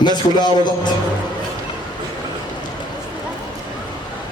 الناس كلها قبضت.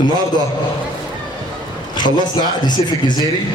النهارده خلصنا عقد سيف الجزيري.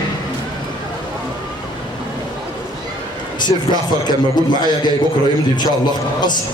سيف جعفر كان موجود معايا، جاي بكره يمضي ان شاء الله. اصلا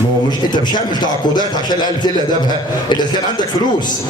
ما هو مش انت مش هعمل تعاقدات عشان العيال بتقل ادبها الا اذا كان عندك فلوس.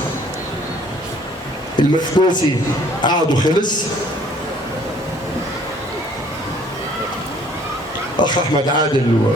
المفتوسي قعدوا خلص. اخ احمد عادل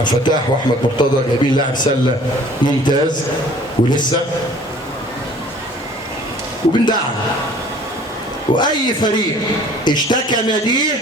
وفتاح واحمد مرتضى جايبين لاعب سله ممتاز ولسه، وبندعم. واي فريق اشتكى ناديه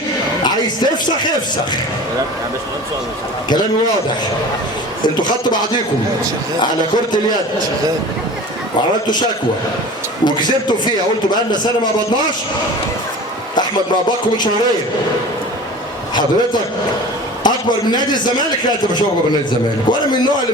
عايز تفسخ افسخ. كلامي واضح. انتوا خدتوا بعضيكم على كرة اليد وعملتوا شكوى وكسبتوا فيها، قلتوا بقالنا سنه ما قبضناش. احمد مقبضكم من شهرين. حضرتك اكبر من نادي الزمالك؟ لا انت مش اكبر من نادي الزمالك، ولا من النوع اللي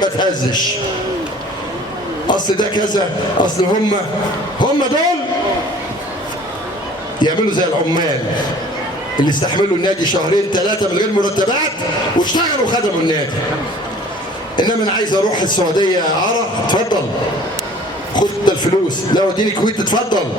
ما تهزش. اصل ده كذا، اصل هم دول يعملوا زي العمال اللي استحملوا النادي شهرين ثلاثه من غير مرتبات واشتغلوا وخدموا النادي. انما انا عايز اروح السعوديه اعاره، اتفضل خد الفلوس. لو اديني الكويت اتفضل.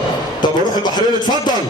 طب اروح البحرين اتفضل.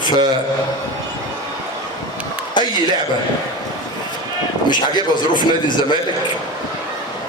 ف اي لعبه مش عاجبها ظروف نادي الزمالك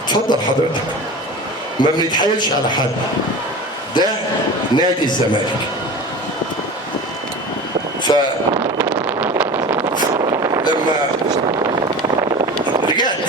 اتفضل حضرتك، ما بنتحايلش على حد. ده نادي الزمالك. ف لما رجعت،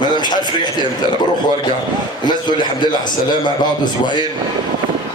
ما انا مش عارف رجعت امتى، انا بروح وارجع. الناس تقول لي الحمد لله على السلامه، بقعد اسبوعين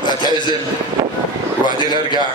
اتعزل وبعدين ارجع،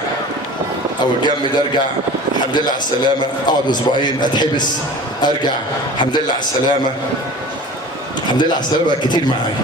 او الجنب ده ارجع الحمد لله على السلامه، اقعد اسبوعين اتحبس ارجع الحمد لله على السلامه. الحمد لله على السلامه بقت كتير معايا،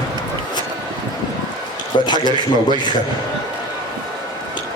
بقت حاجه رخمه وبايخه.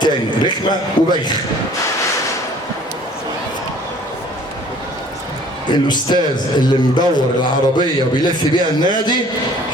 تاني رخمه وبايخه. الاستاذ اللي مدور العربيه وبيلف بيها النادي،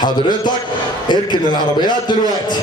حضرتك اركن العربيات دلوقتي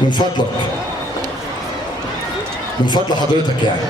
من فضلك، من فضل حضرتك يعني.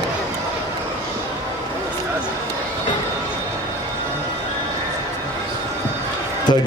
طيب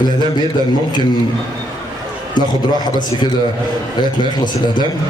الاذان بيبدا، ممكن ناخد راحه بس كده لغايه ما يخلص الاذان.